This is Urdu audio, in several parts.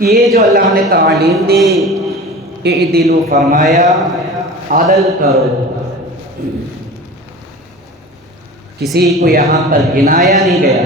یہ جو اللہ نے تعلیم دی کہ اعدلوا فرمایا عدل کرو، کسی کو یہاں پر گنایا نہیں گیا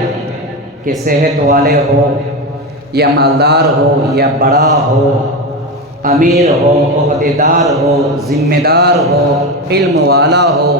کہ صحت والے ہو یا مالدار ہو یا بڑا ہو، امیر ہو، عہدیدار ہو، ذمہ دار ہو، علم والا ہو،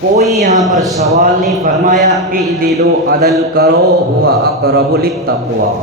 کوئی یہاں پر سوال نہیں فرمایا اعدلوا عدل کرو ہوا اقرب للتقویٰ،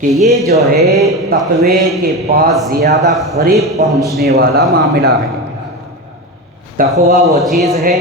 کہ یہ جو ہے تقوی کے پاس زیادہ قریب پہنچنے والا معاملہ ہے۔ تقویٰ وہ چیز ہے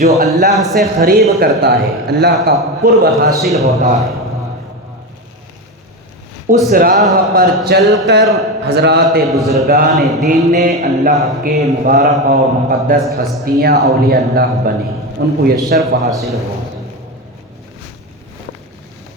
جو اللہ سے قریب کرتا ہے، اللہ کا قرب حاصل ہوتا ہے۔ اس راہ پر چل کر حضرات بزرگان دین نے اللہ کے مبارک اور مقدس ہستیاں اولیاء اللہ بنے، ان کو یہ شرف حاصل ہوا۔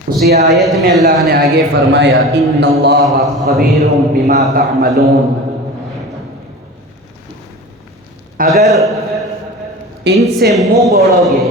اسی آیت میں اللہ نے آگے فرمایا ان اللہ خبیر بما تعملون، اگر ان سے منہ موڑو گے،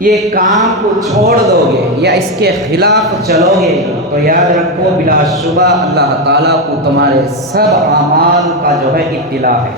یہ کام کو چھوڑ دو گے یا اس کے خلاف چلو گے تو یاد رکھو بلا شبہ اللہ تعالیٰ کو تمہارے سب اعمال کا جو ہے اطلاع ہے،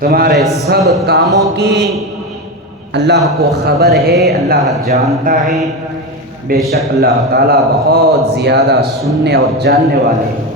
تمہارے سب کاموں کی اللہ کو خبر ہے، اللہ جانتا ہے۔ بے شک اللہ تعالیٰ بہت زیادہ سننے اور جاننے والے ہیں۔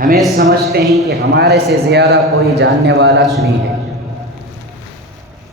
ہمیں سمجھتے ہیں کہ ہمارے سے زیادہ کوئی جاننے والا نہیں ہے،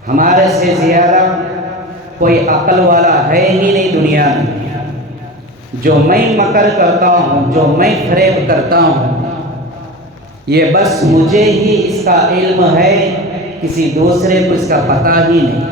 ہمارے سے زیادہ کوئی عقل والا ہے ہی نہیں دنیا میں۔ جو میں مکر کرتا ہوں، جو میں فریب کرتا ہوں، یہ بس مجھے ہی اس کا علم ہے، کسی دوسرے کو اس کا پتہ ہی نہیں۔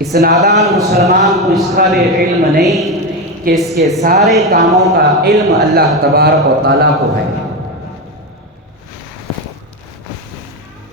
اس نادان مسلمان کو اس کا بھی علم نہیں کہ اس کے سارے کاموں کا علم اللہ تبارک و تعالیٰ کو ہے۔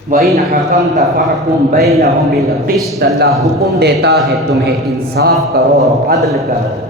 وَإِنْ حَكَمْتَ فَحْكُمْ بَيْنَهُمْ بِالْقِسْطِ، اللہ حکم دیتا ہے تمہیں انصاف کرو اور عدل کرو،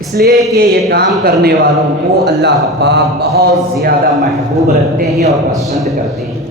اس لیے کہ یہ کام کرنے والوں کو اللہ پاک بہت زیادہ محبوب رکھتے ہیں اور پسند کرتے ہیں۔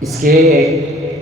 اس کے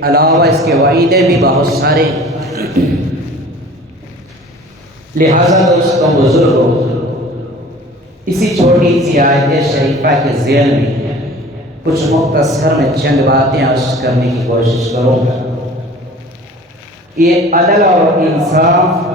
علاوہ اس کے وعیدے بھی بہت سارے، لہذا دوستوں بزرگوں، اسی چھوٹی سی آیت شریفہ کے ذیل میں کچھ مختصر میں چند باتیں عرض کرنے کی کوشش کروں گا۔ یہ عدل اور انصاف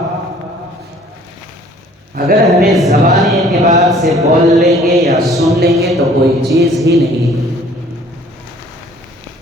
اگر ہمیں زبانی اعتبار سے بول لیں گے یا سن لیں گے تو کوئی چیز ہی نہیں۔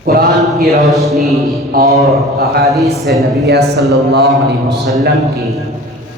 قرآن کی روشنی اور احادیث نبیہ صلی اللہ علیہ وسلم کی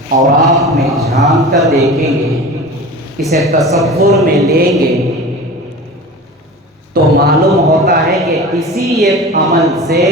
اوراق میں جھانک کر دیکھیں گے، اسے تصور میں لیں گے تو معلوم ہوتا ہے کہ اسی ایک عمل سے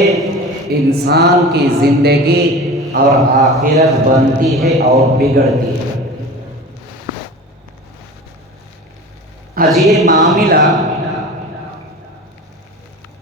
انسان کی زندگی اور آخرت بنتی ہے اور بگڑتی ہے۔ آج یہ معاملہ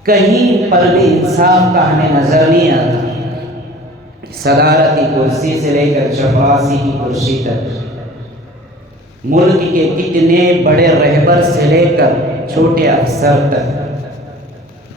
کہیں پر بھی انصاف کا ہمیں نظر نہیں آتا، صدارتی کرسی سے لے کر چپراسی کی کرسی تک، ملک کے کتنے بڑے رہبر سے لے کر چھوٹے افسر تک،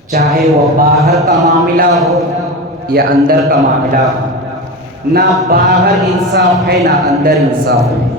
چاہے وہ باہر کا معاملہ ہو یا اندر کا معاملہ ہو، نہ باہر انصاف ہے نہ اندر انصاف ہے۔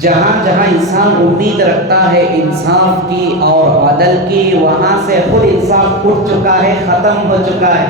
جہاں جہاں انسان امید رکھتا ہے انصاف کی اور عدل کی، وہاں سے خود انصاف اٹھ چکا ہے، ختم ہو چکا ہے۔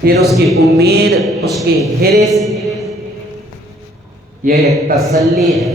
پھر اس کی امید، اس کی حرص، یہ ایک تسلی ہے،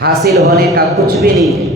حاصل ہونے کا کچھ بھی نہیں ہے۔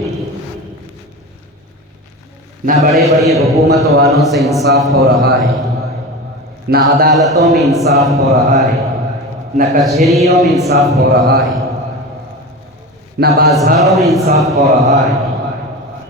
نہ بڑے بڑی حکومت والوں سے انصاف ہو رہا ہے، نہ عدالتوں میں انصاف ہو رہا ہے، نہ کچہریوں میں انصاف ہو رہا ہے، نہ بازاروں میں انصاف ہو رہا ہے۔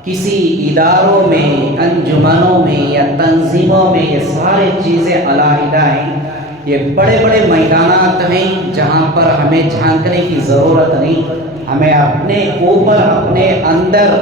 کسی اداروں میں، انجمنوں میں یا تنظیموں میں یہ سارے چیزیں علیحدہ ہیں۔ یہ بڑے بڑے میدانات ہیں جہاں پر ہمیں جھانکنے کی ضرورت نہیں، ہمیں اپنے اوپر، اپنے اندر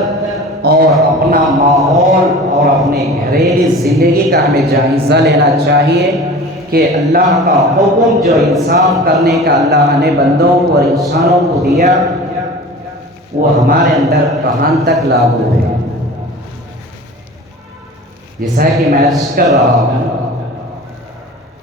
اور اپنا ماحول اور اپنے گھریلو زندگی کا ہمیں جائزہ لینا چاہیے کہ اللہ کا حکم جو انصاف کرنے کا اللہ نے بندوں کو اور انسانوں کو دیا، وہ ہمارے اندر کہاں تک لاگو ہے؟ جیسا کہ میں عرض کر رہا ہوں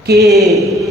کہ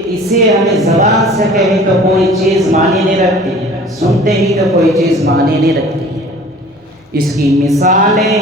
اسے ہمیں زبان سے کہیں تو کوئی چیز معنی نہیں رکھتی، سنتے ہی تو کوئی چیز معنی نہیں رکھتی۔ اس کی مثالیں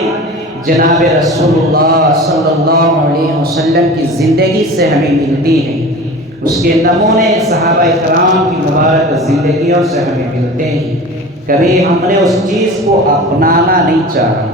جناب رسول اللہ صلی اللہ علیہ وسلم کی زندگی سے ہمیں ملتی ہیں، اس کے نمونے صحابہ کرام کی مبارک زندگیوں سے ہمیں ملتے ہیں۔ کبھی ہم نے اس چیز کو اپنانا نہیں چاہا،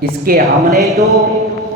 اس کے ہم نے تو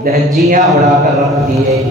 دھجیاں اڑا کر رکھ دیے۔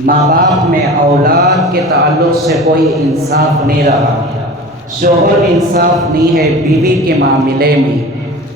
ماں باپ میں اولاد کے تعلق سے کوئی انصاف نہیں رہا، شوہر میں انصاف نہیں ہے بیوی کے معاملے میں۔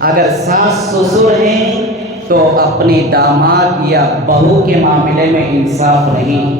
اگر ساس سسر ہیں تو اپنے داماد یا بہو کے معاملے میں انصاف نہیں،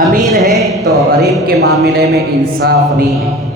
امیر ہے تو غریب کے معاملے میں انصاف نہیں ہے،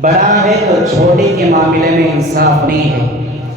بڑا ہے تو چھوٹے کے معاملے میں انصاف نہیں ہے،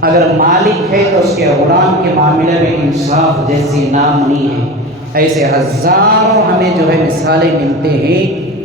اگر مالک ہے تو اس کے غلام کے معاملے میں انصاف جیسی نام نہیں ہے۔ ایسے ہزاروں ہمیں جو ہے مثالیں ملتے ہیں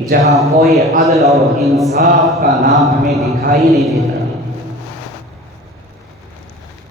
جہاں کوئی عدل اور انصاف کا نام ہمیں دکھائی نہیں دیتا۔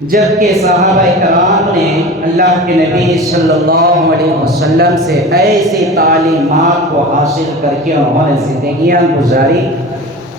جبکہ صحابہ کرام نے اللہ کے نبی صلی اللہ علیہ وسلم سے ایسی تعلیمات کو حاصل کر کے انہوں نے زندگیاں گزاری،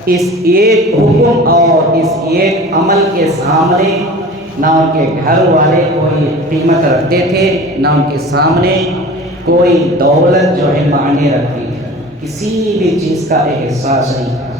اس ایک حکم اور اس ایک عمل کے سامنے نہ ان کے گھر والے کوئی قیمت رکھتے تھے، نہ ان کے سامنے کوئی دولت جو ہے معنی رکھتی ہے، کسی بھی چیز کا احساس نہیں تھا۔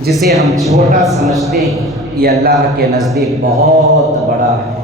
جسے ہم چھوٹا سمجھتے ہیں یہ اللہ کے نزدیک بہت بڑا ہے،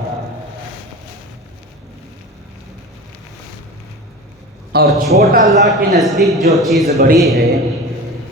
اور چھوٹا اللہ کے نزدیک جو چیز بڑی ہے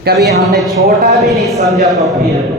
کبھی ہم نے چھوٹا بھی نہیں سمجھا تو پھر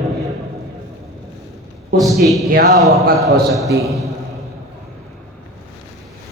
اس کی کیا وقت ہو سکتی ہے۔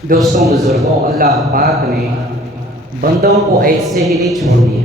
دوستوں بزرگوں، اللہ پاک نے بندوں کو ایسے ہی نہیں چھوڑ دیا،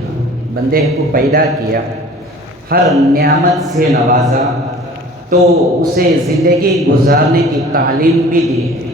بندے کو پیدا کیا، ہر نعمت سے نوازا، تو اسے زندگی گزارنے کی تعلیم بھی دی ہے۔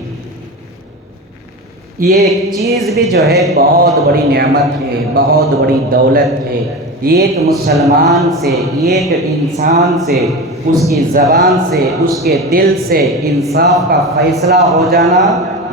یہ ایک چیز بھی جو ہے بہت بڑی نعمت ہے، بہت بڑی دولت ہے۔ ایک مسلمان سے، ایک انسان سے، اس کی زبان سے، اس کے دل سے انصاف کا فیصلہ ہو جانا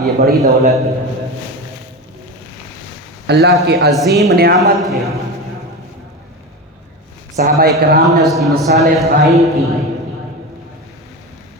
یہ بڑی دولت ہے، اللہ کی عظیم نعمت ہے۔ صحابہ کرام نے اس کی مثالیں قائم کی،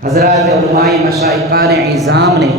حضرات علماء مشائخان عظام نے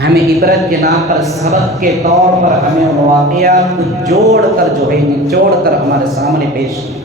ہمیں عبرت کے نام پر سبق کے طور پر ہمیں ان واقعات کو جوڑ کر جو ہے نچوڑ کر ہمارے سامنے پیش کی۔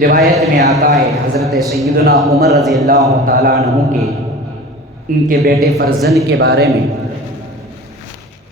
روایت میں آتا ہے حضرت سیدنا عمر رضی اللہ تعالیٰ عنہ کے ان کے بیٹے فرزند کے بارے میں،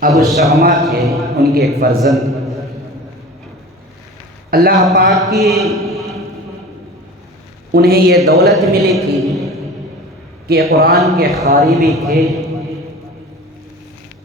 ابو شہمہ تھے ان کے ایک فرزند، اللہ پاک کی انہیں یہ دولت ملی تھی کہ قرآن کے قاری بھی تھے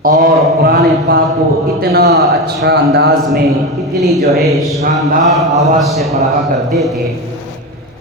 اور قرآن پاک کو اتنا اچھا انداز میں، اتنی جو ہے شاندار آواز سے پڑھا کرتے تھے۔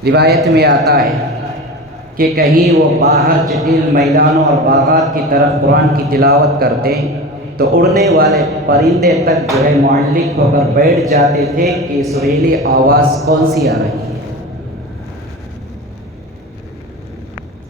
روایت میں آتا ہے کہ کہیں وہ باہر جٹیل میدانوں اور باغات کی طرف قرآن کی تلاوت کرتے تو اڑنے والے پرندے تک جو ہے معلق ہو کر بیٹھ جاتے تھے کہ سریلی آواز کون سی آ رہی ہے،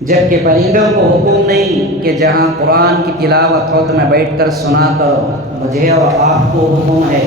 جبکہ پرندوں کو حکم نہیں کہ جہاں قرآن کی تلاوت ہو تو میں بیٹھ کر سنا کرو، مجھے اور آپ کو حکم ہے،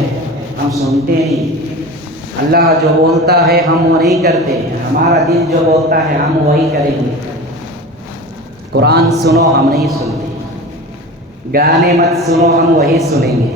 ہم سنتے نہیں۔ اللہ جو بولتا ہے ہم وہ نہیں کرتے، ہمارا دل جو بولتا ہے ہم وہی کریں گے۔ قرآن سنو ہم نہیں سنتے، گانے مت سنو ہم وہی سنیں گے،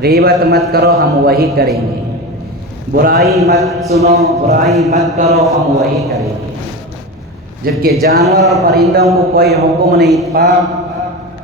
غیبت مت کرو ہم وہی کریں گے، برائی مت سنو، برائی مت کرو ہم وہی کریں گے۔ جبکہ جانور اور پرندوں کو کوئی حکم نہیں تھا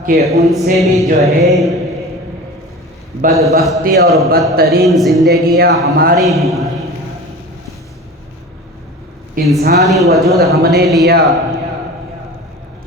کہ ان سے بھی جو ہے بدبختی اور بدترین زندگیاں ہماری ہیں، انسانی وجود ہم نے لیا،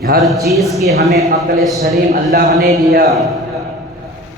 ہر چیز کی ہمیں عقل سلیم اللہ نے دیا،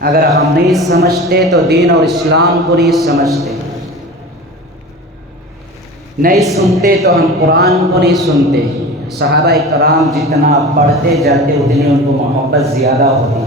اگر ہم نہیں سمجھتے تو دین اور اسلام کو نہیں سمجھتے، نہیں سنتے تو ہم قرآن کو نہیں سنتے۔ صحابہ کرام جتنا پڑھتے جاتے اتنی ان کو محبت زیادہ ہوتی،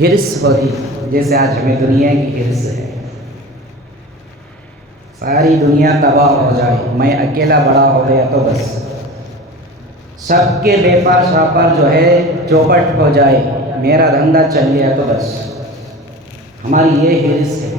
حرص ہوتی، جیسے آج ہمیں دنیا کی حرص ہے۔ ساری دنیا تباہ ہو جائے، میں اکیلا بڑا ہو گیا تو بس، سب کے بیپار شاپر جو ہے چوپٹ ہو جائے، میرا دھندا چل گیا تو بس۔ ہماری یہ حرص ہے۔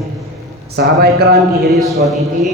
صحابہ اکرام کی حرص ہوتی تھی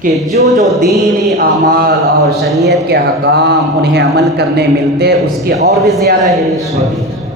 کہ جو دینی اعمال اور شریعت کے احکام انہیں عمل کرنے ملتے، اس کی اور بھی زیادہ حرص ہوتی تھی۔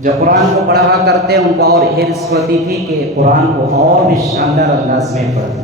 جو قرآن کو پڑھا کرتے ان کو اور حرص ہوتی تھی کہ قرآن کو اور بھی شاندار انداز میں پڑھیں۔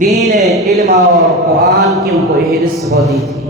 دین، علم اور قرآن کی ان کو حرص ہوتی تھی۔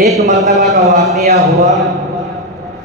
ایک مرتبہ کا واقعہ ہوا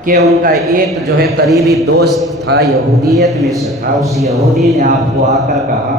کہ ان کا ایک جو ہے قریبی دوست تھا، یہودیت میں سے تھا، اس یہودی نے آپ کو آ کر کہا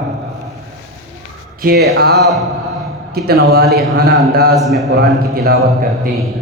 کہ آپ کتنا والہانہ انداز میں قرآن کی تلاوت کرتے ہیں،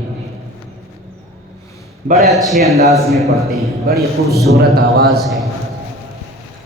بڑے اچھے انداز میں پڑھتے ہیں، بڑی خوبصورت آواز ہے،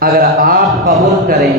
اگر آپ قبول کریں،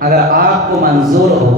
اگر آپ کو منظور ہو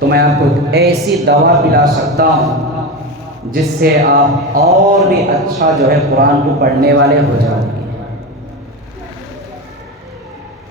تو میں آپ کو ایک ایسی دوا پلا سکتا ہوں جس سے آپ اور بھی اچھا جو ہے قرآن کو پڑھنے والے ہو جاؤ گے۔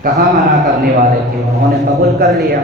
کہاں منع کرنے والے تھے، انہوں نے قبول کر لیا۔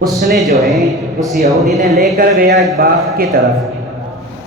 اس نے جو ہے اس یہودی نے لے کر گیا ایک باغ کی طرف،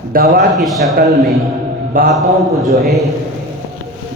دوا کی شکل میں باتوں کو جو ہے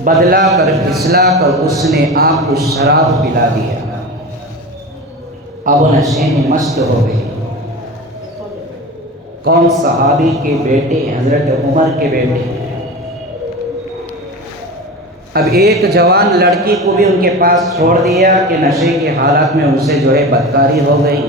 بدلا کر پھسلا کر اس نے آپ کو شراب پلا دیا۔ اب وہ نشے میں مست ہو گئی۔ کون؟ صحابی کے بیٹے، حضرت عمر کے بیٹے۔ اب ایک جوان لڑکی کو بھی ان کے پاس چھوڑ دیا کہ نشے کے حالات میں ان سے جو ہے بدکاری ہو گئی،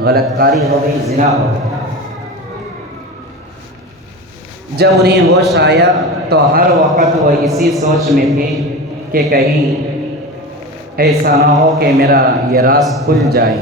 غلط کاری ہو گئی، زنا ہو گئی۔ جب انہیں ہوش آیا تو ہر وقت وہ اسی سوچ میں تھے کہ کہیں ایسا نہ ہو کہ میرا یہ راز کھل جائے،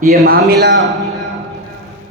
یہ معاملہ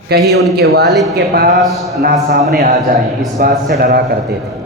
کہیں ان کے والد کے پاس نہ سامنے آ جائے، اس بات سے ڈرا کرتے تھے۔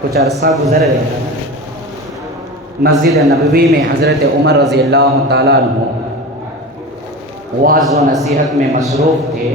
کچھ عرصہ گزر گیا، مسجد نبوی میں حضرت عمر رضی اللہ تعالیٰ عنہ واعظ و نصیحت میں مصروف تھے۔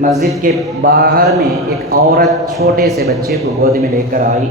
مسجد کے باہر میں ایک عورت چھوٹے سے بچے کو گود میں لے کر آئی،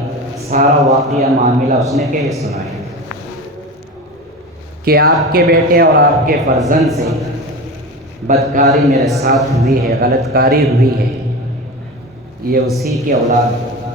سارا واقعہ معاملہ اس نے کہہ سنایا کہ آپ کے بیٹے اور آپ کے فرزند سے بدکاری میرے ساتھ ہوئی ہے، غلط کاری ہوئی ہے، یہ اسی کے اولاد ہے۔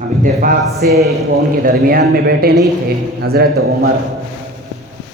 اب اتفاق سے وہ ان کے درمیان میں بیٹے نہیں تھے۔ حضرت عمر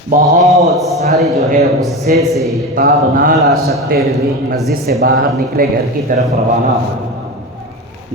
بہت سارے جو ہے غصے سے تاب نہ لا سکتے ہوئے مسجد سے باہر نکلے، گھر کی طرف روانہ ہو۔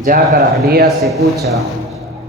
جا کر اہلیہ سے پوچھا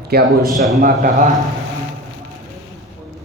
کہ ابو شہمہ کہاں؟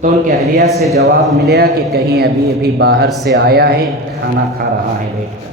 تو ان کے اہلیہ سے جواب ملیا کہ کہیں ابھی باہر سے آیا ہے، کھانا کھا رہا ہے بیٹھ کر۔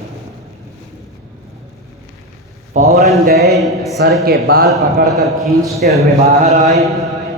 فوراً گئے، سر کے بال پکڑ کر کھینچتے ہوئے باہر آئے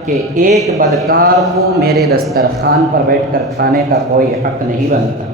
کہ ایک بدکار کو میرے دسترخوان پر بیٹھ کر کھانے کا کوئی حق نہیں بنتا۔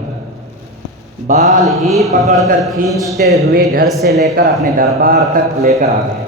بال ہی پکڑ کر کھینچتے ہوئے گھر سے لے کر اپنے دربار تک لے کر آ گئے۔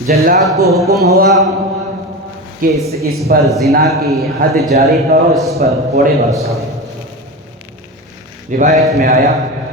جلاد کو حکم ہوا کہ اس پر زنا کی حد جاری کرو، اس پر کوڑے برساؤ۔ روایت میں آیا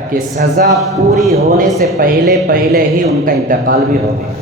کہ سزا پوری ہونے سے پہلے ہی ان کا انتقال بھی ہو گیا۔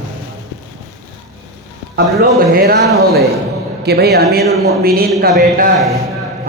اب لوگ حیران ہو گئے کہ بھئی امیر المؤمنین کا بیٹا ہے،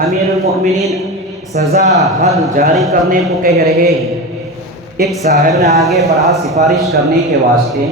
امیر المؤمنین سزا حد جاری کرنے کو کہہ رہے ہیں۔ ایک صاحب نے آگے بڑھا سفارش کرنے کے واسطے،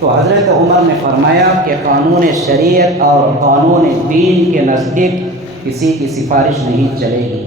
تو حضرت عمر نے فرمایا کہ قانون شریعت اور قانون دین کے نزدیک کسی کی سفارش نہیں چلے گی۔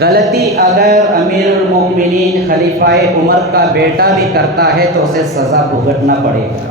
غلطی اگر امیر المؤمنین خلیفہ عمر کا بیٹا بھی کرتا ہے تو اسے سزا بھگتنا پڑے گا۔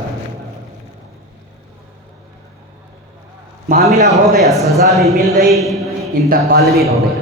معاملہ ہو گیا، سزا بھی مل گئی، انتقال بھی ہو گیا۔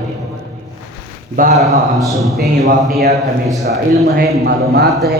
بارہا ہم سنتے ہیں واقعات، ہمیں اس کا علم ہے، معلومات ہے،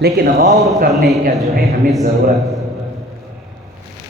لیکن غور کرنے کا جو ہے ہمیں ضرورت ہے۔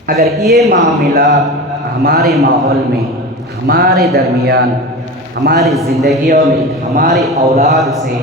اگر یہ معاملات ہمارے ماحول میں، ہمارے درمیان، ہماری زندگیوں میں، ہماری اولاد سے،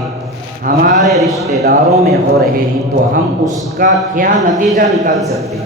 ہمارے رشتہ داروں میں ہو رہے ہیں تو ہم اس کا کیا نتیجہ نکال سکتے ہیں؟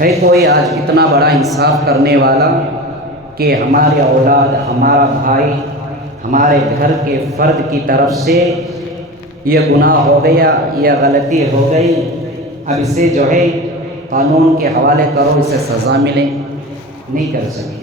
ہے کوئی آج اتنا بڑا انصاف کرنے والا کہ ہمارے اولاد، ہمارا بھائی، ہمارے گھر کے فرد کی طرف سے یہ گناہ ہو گیا، یہ غلطی ہو گئی، اب اسے جو ہے قانون کے حوالے کرو، اسے سزا ملے، نہیں کر سکے۔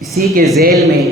اسی کے ذیل میں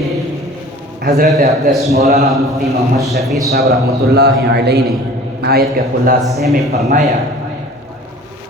حضرت اقدس مولانا مفتی محمد شفیع صاحب رحمۃ اللہ علیہ نے آیت کے خلاصے میں فرمایا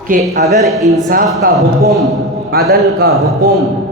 کہ اگر انصاف کا حکم، عدل کا حکم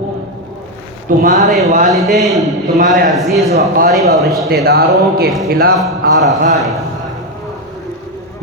تمہارے والدین، تمہارے عزیز و اقارب اور رشتہ داروں کے خلاف آ رہا ہے،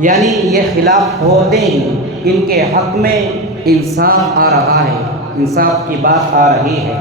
یعنی یہ خلاف ہوتے ہی ان کے حق میں انصاف آ رہا ہے، انصاف کی بات آ رہی ہے،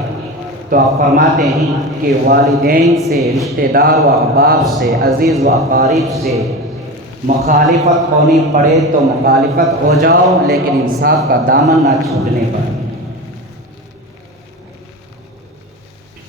تو آپ فرماتے ہیں کہ والدین سے، رشتہ دار و احباب سے، عزیز و اقارب سے مخالفت ہونی پڑے تو مخالفت ہو جاؤ، لیکن انصاف کا دامن نہ چھوٹنے پائے۔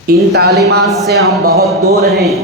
ان تعلیمات سے ہم بہت دور ہیں۔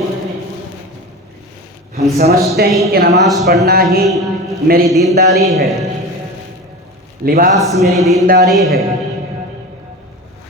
ہم سمجھتے ہیں کہ نماز پڑھنا ہی میری دینداری ہے، لباس میری دینداری ہے،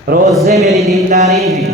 روزے میری دینداری ہے۔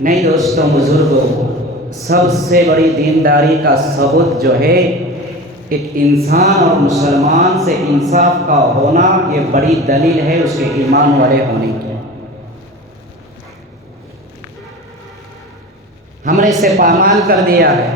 نہیں دوستوں، بزرگوں، سب سے بڑی دینداری کا ثبوت جو ہے ایک انسان اور مسلمان سے انصاف کا ہونا، یہ بڑی دلیل ہے اس کے ایمان والے ہونے کی۔ ہم نے اسے پامال کر دیا ہے،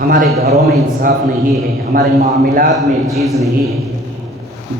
ہمارے گھروں میں انصاف نہیں ہے، ہمارے معاملات میں چیز نہیں ہے،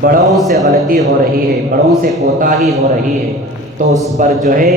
بڑوں سے غلطی ہو رہی ہے، بڑوں سے کوتاہی ہو رہی ہے تو اس پر جو ہے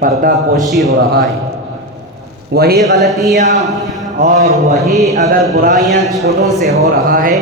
پردہ پوشی ہو رہا ہے۔ وہی غلطیاں اور وہی اگر برائیاں چھوٹوں سے ہو رہا ہے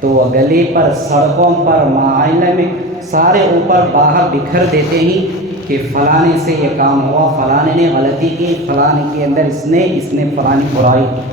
تو وہ گلی پر، سڑکوں پر، معائلے میں سارے اوپر باہر بکھر دیتے ہیں کہ فلانے سے یہ کام ہوا، فلانے نے غلطی کی، فلانے کے اندر اس نے فلانی برائی کی۔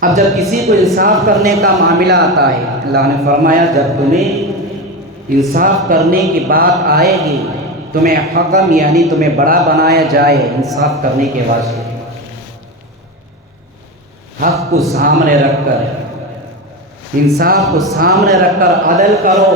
اب جب کسی کو انصاف کرنے کا معاملہ آتا ہے، اللہ نے فرمایا جب تمہیں انصاف کرنے کی بات آئے گی، تمہیں حکم یعنی تمہیں بڑا بنایا جائے انصاف کرنے کے واسطے، حق کو سامنے رکھ کر، انصاف کو سامنے رکھ کر عدل کرو،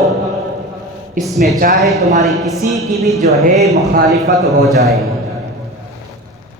اس میں چاہے تمہاری کسی کی بھی جو ہے مخالفت ہو جائے۔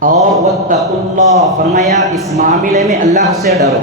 اور واتقوا اللہ، فرمایا اس معاملے میں اللہ سے ڈرو،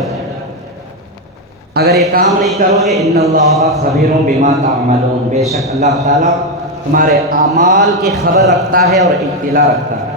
اگر یہ کام نہیں کرو گے ان اللہ خبیر بما تعملون، بے شک اللہ تعالیٰ تمہارے اعمال کی خبر رکھتا ہے اور اطلاع رکھتا ہے۔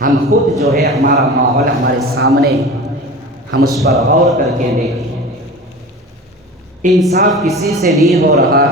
ہم خود جو ہے ہمارا ماحول ہمارے سامنے، ہم اس پر غور کر کے دیکھیں، انصاف کسی سے نہیں ہو رہا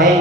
ہے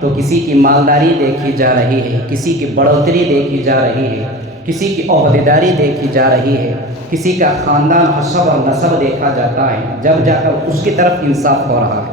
تو کسی کی مالداری دیکھی جا رہی ہے، کسی کی بڑھوتری دیکھی جا رہی ہے، کسی کی عہدیداری دیکھی جا رہی ہے، کسی کا خاندان، حسب اور نسب دیکھا جاتا ہے، جب جا کر اس کی طرف انصاف ہو رہا ہے،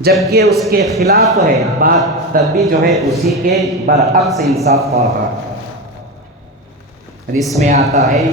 جبکہ اس کے خلاف ہے بات تب بھی جو ہے اسی کے برعکس انصاف ہو رہا ہے۔ اس میں آتا ہے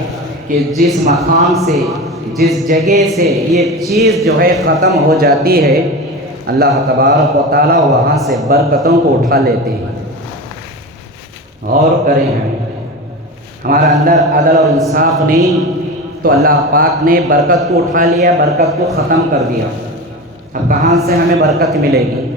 کہ جس مقام سے، جس جگہ سے یہ چیز جو ہے ختم ہو جاتی ہے، اللہ تبارک و تعالیٰ وہاں سے برکتوں کو اٹھا لیتے ہیں۔ اور کریں ہمارا اندر عدل اور انصاف نہیں تو اللہ پاک نے برکت کو اٹھا لیا، برکت کو ختم کر دیا، اب کہاں سے ہمیں برکت ملے گی؟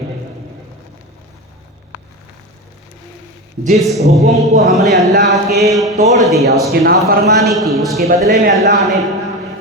جس حکم کو ہم نے اللہ کے توڑ دیا، اس کی نافرمانی کی، اس کے بدلے میں اللہ نے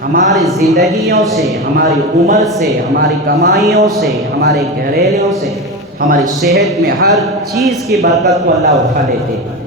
ہماری زندگیوں سے، ہماری عمر سے، ہماری کمائیوں سے، ہمارے گھریلوں سے، ہماری صحت میں ہر چیز کی برکت کو اللہ اٹھا لیتے ہیں۔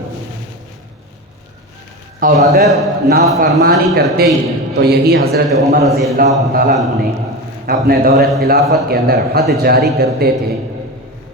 اور اگر نافرمانی کرتے ہیں تو یہی حضرت عمر رضی اللہ تعالیٰ عنہ نے اپنے دور خلافت کے اندر حد جاری کرتے تھے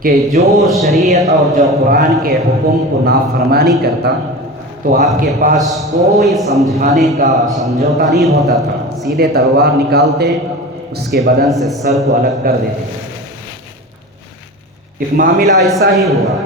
کہ جو شریعت اور جو قرآن کے حکم کو نافرمانی کرتا تو آپ کے پاس کوئی سمجھانے کا سمجھوتا نہیں ہوتا تھا، سیدھے تلوار نکالتے، اس کے بدن سے سر کو الگ کر دیتے۔ ایک معاملہ ایسا ہی ہوا،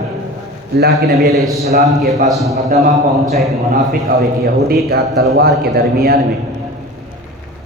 اللہ کے نبی علیہ السلام کے پاس مقدمہ پہنچا ایک منافق اور ایک یہودی کا، تلوار کے درمیان میں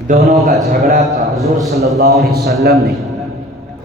دونوں کا جھگڑا تھا۔ حضور صلی اللہ علیہ وسلم نے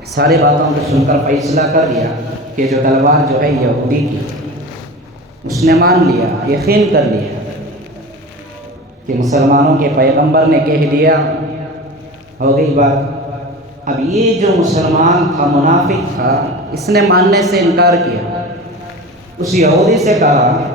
ساری باتوں کو سن کر فیصلہ کر دیا کہ جو تلوار جو ہے یہودی کی، اس نے مان لیا، یقین کر لیا کہ مسلمانوں کے پیغمبر نے کہہ دیا، ہو گئی بات۔ اب یہ جو مسلمان تھا، منافق تھا، اس نے ماننے سے انکار کیا، اس یہودی سے کہا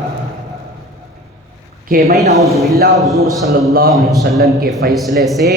کہ میں نعوذ باللہ حضور صلی اللہ علیہ وسلم کے فیصلے سے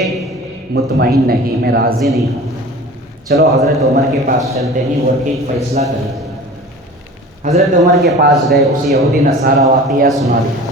مطمئن نہیں، میں راضی نہیں ہوں، چلو حضرت عمر کے پاس چلتے ہیں، وہ ٹھیک فیصلہ کریں۔ حضرت عمر کے پاس گئے، اس یہودی نے سارا واقعہ سنا دیا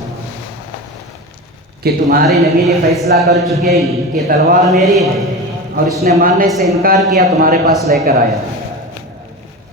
کہ تمہارے نبی نے فیصلہ کر چکے ہیں کہ تلوار میری ہے، اور اس نے ماننے سے انکار کیا، تمہارے پاس لے کر آیا۔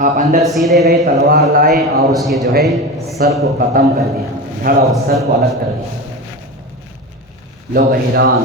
آپ اندر سیدھے گئے، تلوار لائے اور اس کے جو ہے سر کو ختم کر دیا، دھڑا اور سر کو الگ کر دیا۔ لوگ حیران،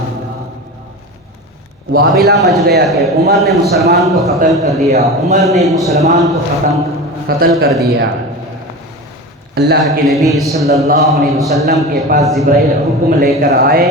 وابلہ مچ گیا کہ عمر نے مسلمان کو قتل کر دیا، عمر نے مسلمان کو قتل کر دیا۔ اللہ کے نبی صلی اللہ علیہ وسلم کے پاس جبرائیل حکم لے کر آئے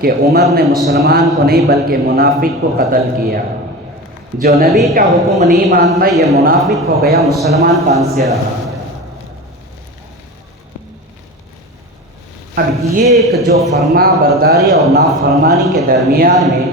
کہ عمر نے مسلمان کو نہیں بلکہ منافق کو قتل کیا۔ جو نبی کا حکم نہیں مانتا یہ منافق ہو گیا، مسلمان کون سے رہا؟ اب یہ جو فرما برداری اور نافرمانی کے درمیان میں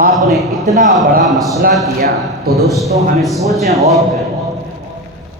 آپ نے اتنا بڑا مسئلہ کیا، تو دوستوں ہمیں سوچیں اور کریں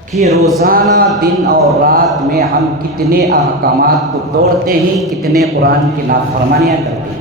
کہ روزانہ دن اور رات میں ہم کتنے احکامات کو توڑتے ہیں، کتنے قرآن کی نافرمانیاں کرتے ہیں،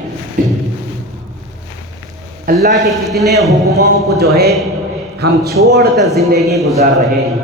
اللہ کے کتنے حکموں کو جو ہے ہم چھوڑ کر زندگی گزار رہے ہیں،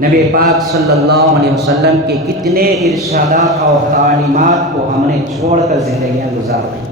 نبی پاک صلی اللہ علیہ وسلم کے کتنے ارشادات اور تعلیمات کو ہم نے چھوڑ کر زندگیاں گزار رہے ہیں۔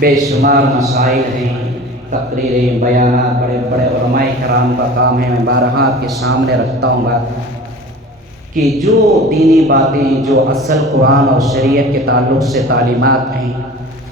بے شمار مسائل ہیں، تقریریں، بیانات، بڑے بڑے علماء کرام کا کام ہے۔ میں بارہا آپ کے سامنے رکھتا ہوں بات کہ جو دینی باتیں، جو اصل قرآن اور شریعت کے تعلق سے تعلیمات ہیں،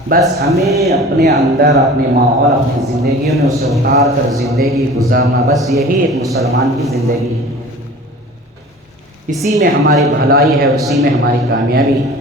بس ہمیں اپنے اندر، اپنے ماحول، اپنی زندگیوں میں اسے اتار کر زندگی گزارنا، بس یہی ایک مسلمان کی زندگی ہے۔ اسی میں ہماری بھلائی ہے، اسی میں ہماری کامیابی ہے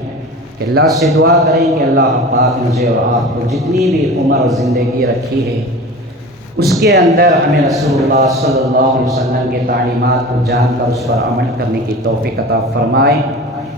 کہ اللہ سے دعا کریں کہ اللہ پاک مجھے اور آپ کو جتنی بھی عمر اور زندگی رکھی ہے اس کے اندر ہمیں رسول اللہ صلی اللہ علیہ وسلم کے تعلیمات کو جان کر اس پر عمل کرنے کی توفیق عطا فرمائے،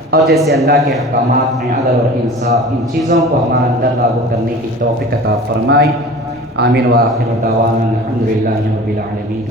اور جیسے اللہ کے احکامات ہیں، عدل اور انصاف، ان چیزوں کو ہمارے اندر لاگو کرنے کی توفیق عطا فرمائے۔ آمین وآخر دعوانا الحمدللہ رب العالمین۔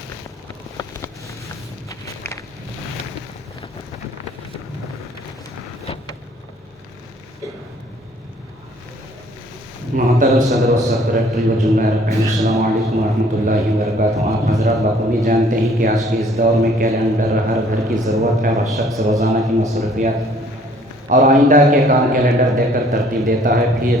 محترم صدر و سیکریٹری و جملہ رکن، السلام علیکم ورحمۃ اللہ وبرکاتہ۔ آپ حضرات بخوبی جانتے ہیں کہ آج کے اس دور میں کیلنڈر ہر گھر کی ضرورت ہے، اور شخص روزانہ کی مصروفیات اور آئندہ کے کام کیلنڈر دیکھ کر ترتیب دیتا ہے۔ پھر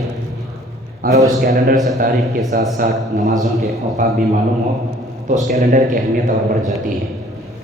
اگر اس کیلنڈر سے تاریخ کے ساتھ ساتھ نمازوں کے اوقات بھی معلوم ہو تو اس کیلنڈر کی اہمیت اور بڑھ جاتی ہے۔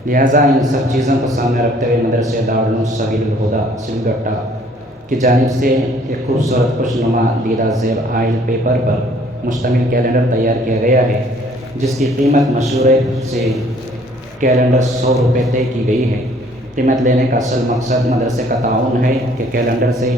لہٰذا ان سب چیزوں کو سامنے رکھتے ہوئے مدرسہ دارالعلوم سبیل الہدیٰ سلگٹا کی جانب سے ایک خوبصورت خوشنما دیدہ زیب آئل پیپر پر مشتمل کیلنڈر تیار کیا گیا ہے، جس کی قیمت مشورے سے کیلنڈر 100 روپے طے کی گئی ہے۔ قیمت لینے کا اصل مقصد مدرسے کا تعاون ہے کہ کیلنڈر سے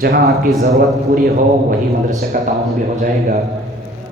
جہاں آپ کی ضرورت پوری ہو وہی مدرسے کا تعاون بھی ہو جائے گا۔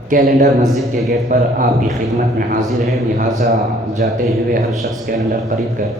کیلنڈر مسجد کے گیٹ پر آپ کی خدمت میں حاضر ہے، لہٰذا جاتے ہوئے ہر شخص کیلنڈر خرید کر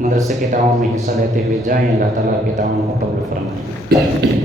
مدرسے کے تعاون میں حصہ لیتے ہوئے جائیں۔ اللہ تعالیٰ کے تعاون کو قبول فرمائے۔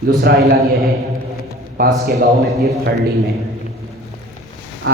دوسرا اعلان یہ ہے، پاس کے گاؤں میں تیرتھ ہڑلی میں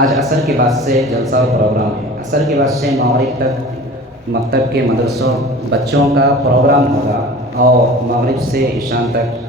آج عصر کے بعد سے جلسہ و پروگرام ہے۔ عصر کے بعد سے مغرب تک مکتب کے مدرسوں بچوں کا پروگرام ہوگا، اور مغرب سے عشاء تک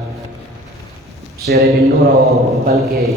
شیر بندور اور بلکہ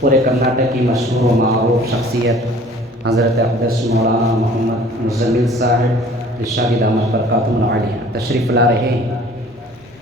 پورے کرناٹک کی مشہور و معروف شخصیت حضرت اقدس مولانا محمد مزمل صاحب ارشادی دامت برکاتہ عالیہ تشریف لا رہے ہیں۔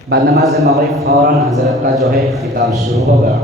بعد نماز مغرب فوراً حضرت کا جو ہے خطاب شروع ہوگا۔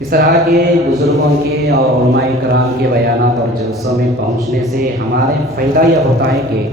اس طرح کے بزرگوں کے اور علماء کرام کے بیانات اور جلسوں میں پہنچنے سے ہمارے فائدہ یہ ہوتا ہے کہ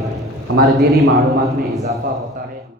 ہمارے دینی معلومات میں اضافہ ہوتا ہے۔